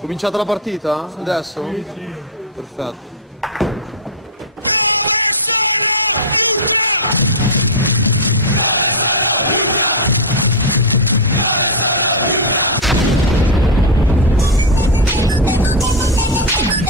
Cominciata la partita? Adesso? Sì. Perfetto.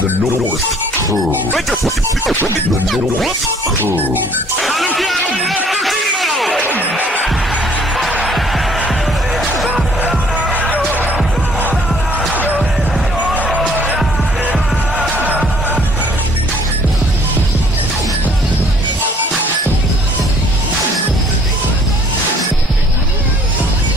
The North Crew. The North Crew.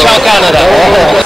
Ciao Canada!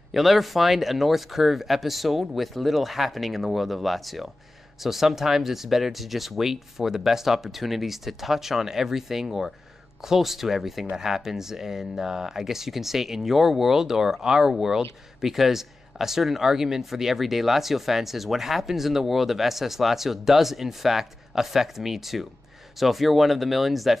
You'll never find a North Curve episode with little happening in the world of Lazio. So sometimes it's better to just wait for the best opportunities to touch on everything or close to everything that happens in, I guess you can say, in your world or our world, because a certain argument for the everyday Lazio fan says what happens in the world of SS Lazio does in fact affect me too. So if you're one of the millions that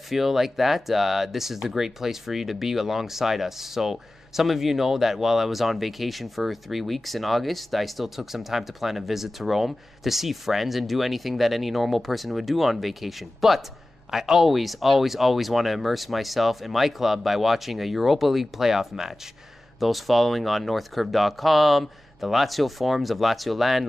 feel like that, this is the great place for you to be alongside us. So some of you know that while I was on vacation for 3 weeks in August, I still took some time to plan a visit to Rome to see friends and do anything that any normal person would do on vacation. But I always want to immerse myself in my club by watching a Europa League playoff match. Those following on northcurve.com, the Lazio forums of Lazio Land,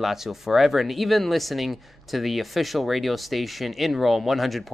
Lazio Forever, and even listening to the official radio station in Rome, 100.7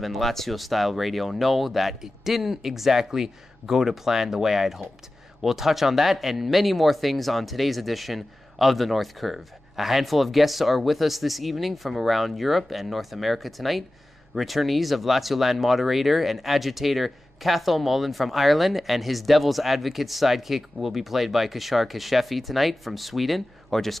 Lazio-style radio, know that it didn't exactly go to plan the way I'd hoped. We'll touch on that and many more things on today's edition of the North Curve. A handful of guests are with us this evening from around Europe and North America tonight. Returnees of Lazio Land moderator and agitator Cathal Mullen from Ireland, and his devil's advocate sidekick will be played by Kashar Kashefi tonight from Sweden, or just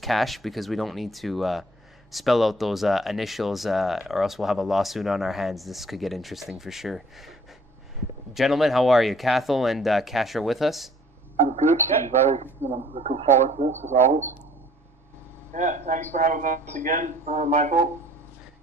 Cash, because we don't need to spell out those initials, or else we'll have a lawsuit on our hands. This could get interesting for sure. Gentlemen, how are you? Cathal and Cash are with us. I'm good. I'm very looking forward to this, as always. Yeah, thanks for having us again, Michael.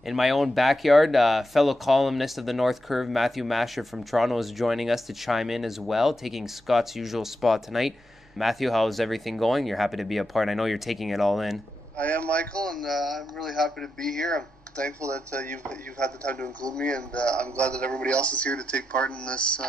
In my own backyard, fellow columnist of the North Curve, Matthew Masher from Toronto, is joining us to chime in as well, taking Scott's usual spot tonight. Matthew, how's everything going? You're happy to be a part. I know you're taking it all in. I am, Michael, and I'm really happy to be here. I'm thankful that you've had the time to include me, and I'm glad that everybody else is here to take part in this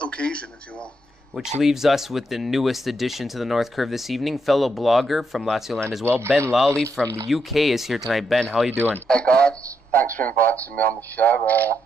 occasion, if you will. Which leaves us with the newest addition to the North Curve this evening, fellow blogger from Lazio Land as well, Ben Lawley from the UK is here tonight. Ben, how are you doing? Hey guys, thanks for inviting me on the show.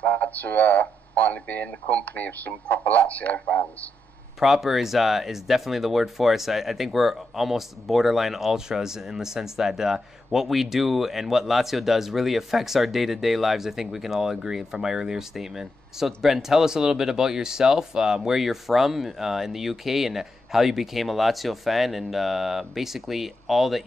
Glad to finally be in the company of some proper Lazio fans. Proper is definitely the word for us. I think we're almost borderline ultras in the sense that what we do and what Lazio does really affects our day-to-day lives. I think we can all agree from my earlier statement. So, Ben, tell us a little bit about yourself, where you're from in the UK, and how you became a Lazio fan, and basically all that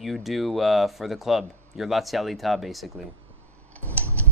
you do for the club, your Lazialità, basically.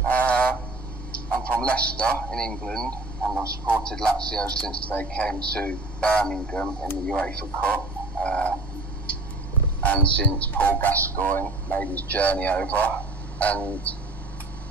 I'm from Leicester in England, and I've supported Lazio since they came to Birmingham in the UEFA Cup, and since Paul Gascoigne made his journey over, and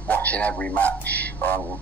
watching every match on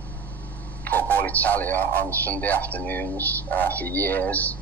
Football Italia on Sunday afternoons for years.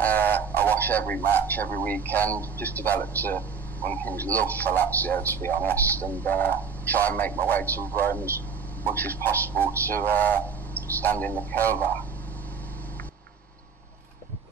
I watch every match, every weekend, just developed a unhinged love for Lazio, to be honest, and try and make my way to Rome as much as possible to stand in the Curva.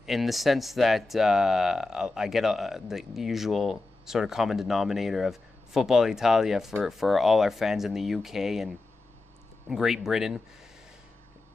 In the sense that I get the usual sort of common denominator of Football Italia for all our fans in the UK and Great Britain.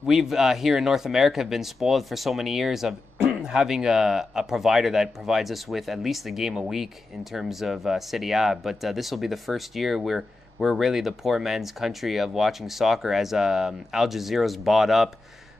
We've here in North America have been spoiled for so many years of having a provider that provides us with at least a game a week in terms of Serie A. But this will be the first year where we're really the poor man's country of watching soccer, as Al Jazeera's bought up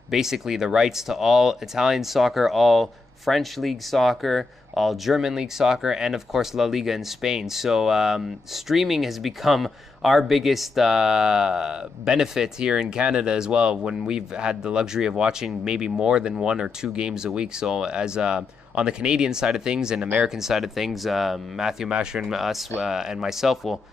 basically the rights to all Italian soccer, all French League Soccer, all German League Soccer, and of course La Liga in Spain. So streaming has become our biggest benefit here in Canada as well, when we've had the luxury of watching maybe more than 1 or 2 games a week. So as on the Canadian side of things and American side of things, Matthew Masher and us and myself will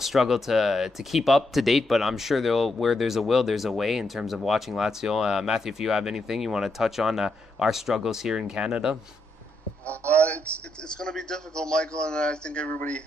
struggle to keep up to date, but I'm sure where there's a will, there's a way in terms of watching Lazio. Matthew, if you have anything you want to touch on our struggles here in Canada. It's going to be difficult, Michael, and I think everybody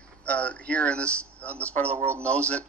here on this part of the world knows it.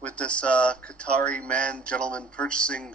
With this Qatari gentleman purchasing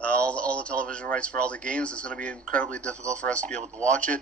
all the television rights for all the games, it's going to be incredibly difficult for us to be able to watch it.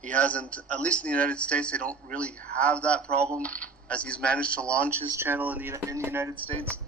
He hasn't, at least in the United States, they don't really have that problem, as he's managed to launch his channel in the United States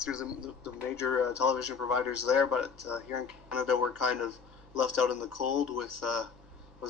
through the major television providers there. But here in Canada, we're kind of left out in the cold with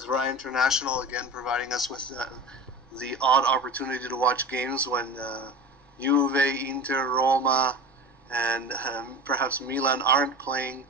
Rai International again providing us with the odd opportunity to watch games when Juve, Inter, Roma, and perhaps Milan aren't playing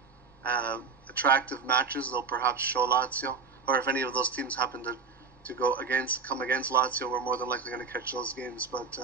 attractive matches. They'll perhaps show Lazio. Or if any of those teams happen to come against Lazio, we're more than likely going to catch those games. But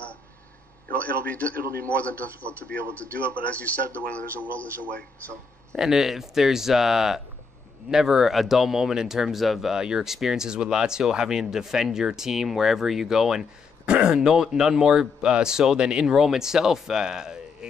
it'll be more than difficult to be able to do it. But as you said, when there's a will, there's a way. So. And if there's never a dull moment in terms of your experiences with Lazio, having to defend your team wherever you go, and none more so than in Rome itself.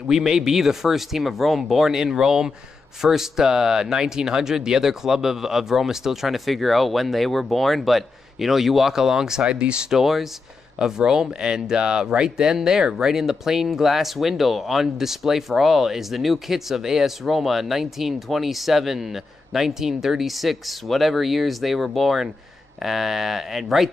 We may be the first team of Rome, born in Rome. First 1900, the other club of Rome is still trying to figure out when they were born. But, you walk alongside these stores of Rome, and right then there, right in the plain glass window, on display for all, is the new kits of AS Roma, 1927, 1936, whatever years they were born. And right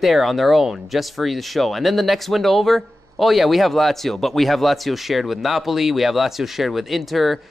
there on their own, just for you to show. And then the next window over, oh yeah, we have Lazio, but we have Lazio shared with Napoli, we have Lazio shared with Inter,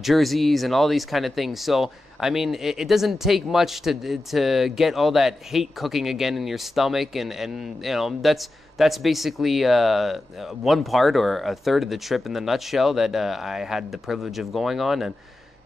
jerseys and all these kind of things. So, I mean, it doesn't take much to get all that hate cooking again in your stomach, and that's basically one part or a third of the trip in the nutshell that I had the privilege of going on. And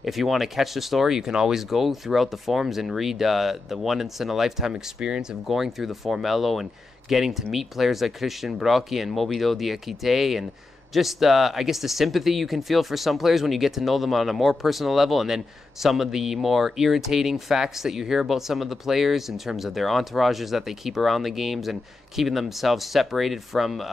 if you want to catch the story, you can always go throughout the forums and read the once-in-a-lifetime experience of going through the Formello and getting to meet players like Christian Brocchi and Mobido Diakite, and just, I guess, the sympathy you can feel for some players when you get to know them on a more personal level, and then some of the more irritating facts that you hear about some of the players in terms of their entourages that they keep around the games and keeping themselves separated from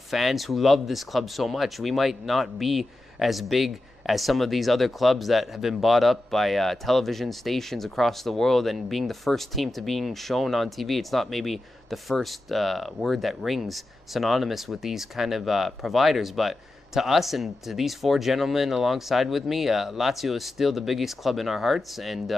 fans who love this club so much. We might not be as big as some of these other clubs that have been bought up by television stations across the world, and being the first team to being shown on TV. It's not maybe the first word that rings synonymous with these kind of providers, but to us and to these 4 gentlemen alongside with me, Lazio is still the biggest club in our hearts, and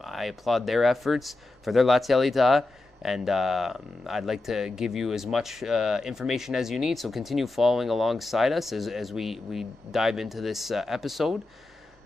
I applaud their efforts for their Lazialità. And I'd like to give you as much information as you need, so continue following alongside us as we dive into this episode.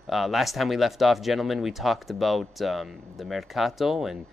Last time we left off, gentlemen, we talked about the Mercato and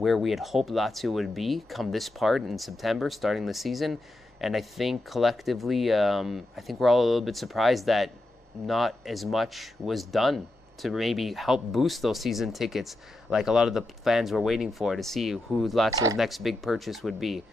where we had hoped Lazio would be come this part in September, starting the season. And I think collectively, I think we're all a little bit surprised that not as much was done to maybe help boost those season tickets, like a lot of the fans were waiting for, to see who Lazio's next big purchase would be.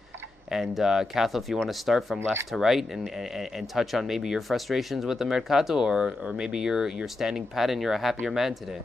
And Cathal, if you want to start from left to right and touch on maybe your frustrations with the Mercato, or maybe you're standing pat and you're a happier man today.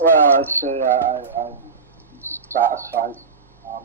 Well, I'd say I'm satisfied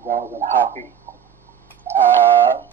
rather than happy.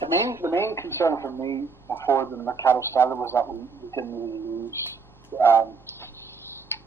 The main concern for me before the Mercato started was that we didn't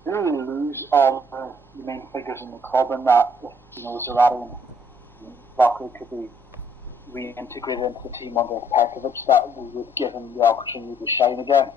really lose all the main figures in the club, and that Zarate and Brocchi could be reintegrated into the team under Petrovic, that we would give him the opportunity to shine again.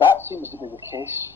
That seems to be the case.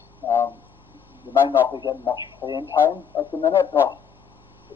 They might not be getting much playing time at the minute, but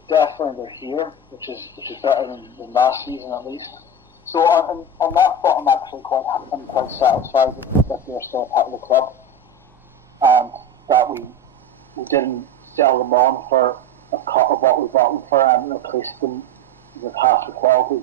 definitely they're here, which is better than last season at least. So on that front, I'm quite satisfied that they're still a part of the club, and that we didn't sell them on for a cut of what we bought them for and replaced them with half the quality.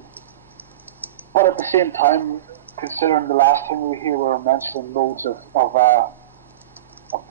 But at the same time, considering the last time we were here, we were mentioning loads of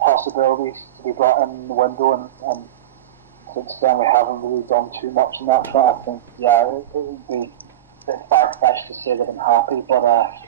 possibilities to be brought in the window, and since then we haven't really done too much in that front. I think, yeah, it would be a bit far-fetched to say that I'm happy, but I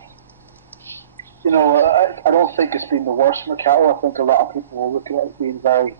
don't think it's been the worst Mercato. I think a lot of people will look at it as being very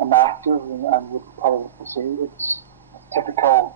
inactive, and would probably say it's a typical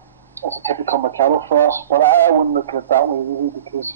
Mercato for us. But I wouldn't look at it that way, really, because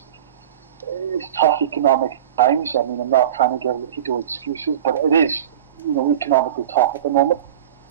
it's tough economic times. I mean, I'm not trying to give Tito excuses, but it is, economically tough at the moment.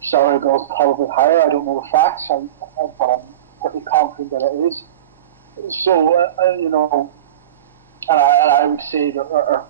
Salary bills probably higher. I don't know the facts, but I'm pretty confident that it is. So, and I would say that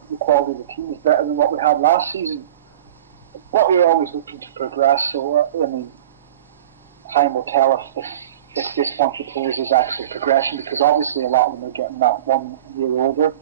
the quality of the team is better than what we had last season. But we were always looking to progress. So, time will tell if this bunch of players is actually progression, because obviously a lot of them are getting that 1 year older,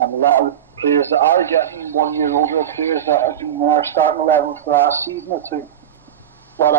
and a lot of the players that are getting 1 year older are players that have been in our starting 11 for the last season or two. But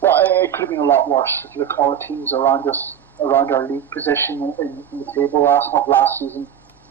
it could have been a lot worse if you look at all the teams around us, around our league position in the table last season.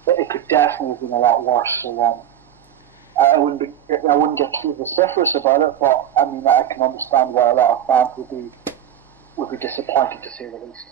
It could definitely have been a lot worse. So I wouldn't get too vociferous about it, but I mean, I can understand why a lot of fans would be disappointed, to say the least.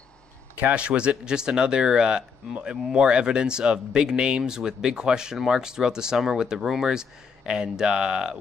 Cash, was it just another more evidence of big names with big question marks throughout the summer with the rumors, and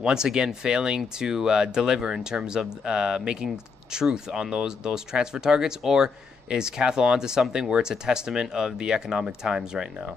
once again failing to deliver in terms of making truth on those transfer targets? Or is Cathal onto something where it's a testament of the economic times right now?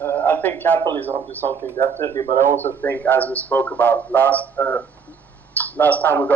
I think Cathal is onto something, definitely, but I also think, as we spoke about last time we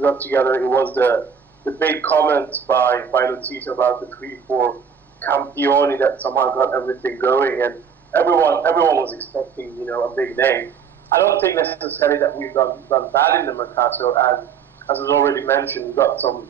got together, it was the big comment by Lotito about the 3-4 Campioni that somehow got everything going, and everyone was expecting, a big name. I don't think necessarily that we've done bad in the Mercato, and as was already mentioned, we've got some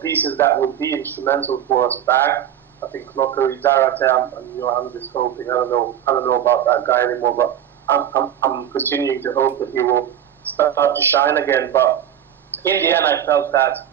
pieces that would be instrumental for us back. I think Klokari Darate, I'm just hoping. I don't know about that guy anymore, but I'm continuing to hope that he will start to shine again. But in the end, I felt that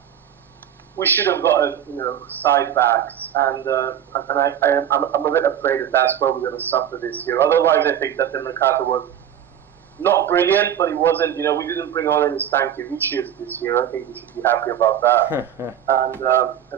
we should have got side backs, and I'm a bit afraid that that's where we're going to suffer this year. Otherwise, I think that the Mercato was not brilliant, but it wasn't. We didn't bring on any Stankiewicz this year. I think we should be happy about that. And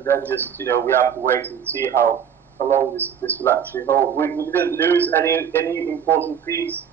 then just we have to wait and see how long this will actually hold. We didn't lose any important piece,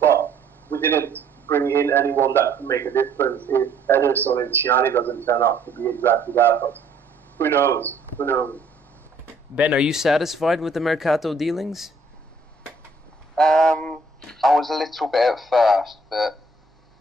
but we didn't bring in anyone that can make a difference. If Ederson and Ciani doesn't turn out to be exactly that, but who knows? Ben, are you satisfied with the Mercato dealings? I was a little bit at first, but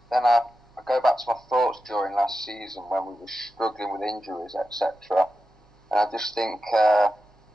then I go back to my thoughts during last season when we were struggling with injuries, etc. And I just think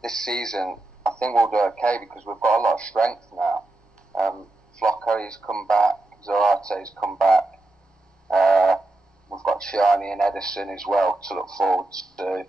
this season, I think we'll do okay because we've got a lot of strength now. Flocco's come back, Zarate's come back. We've got Ciani and Ederson as well to look forward to.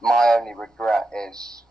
My only regret is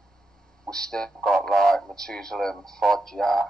we've still got like Methuselah, Foggia,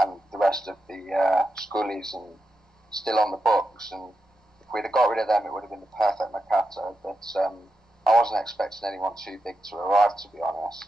and the rest of the Scullies and still on the books, and if we'd have got rid of them it would have been the perfect Mercato, but I wasn't expecting anyone too big to arrive, to be honest.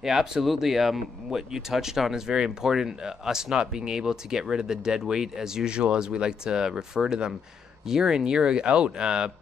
Yeah, absolutely. What you touched on is very important, us not being able to get rid of the dead weight, as usual, as we like to refer to them, year in, year out.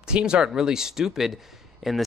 Teams aren't really stupid in the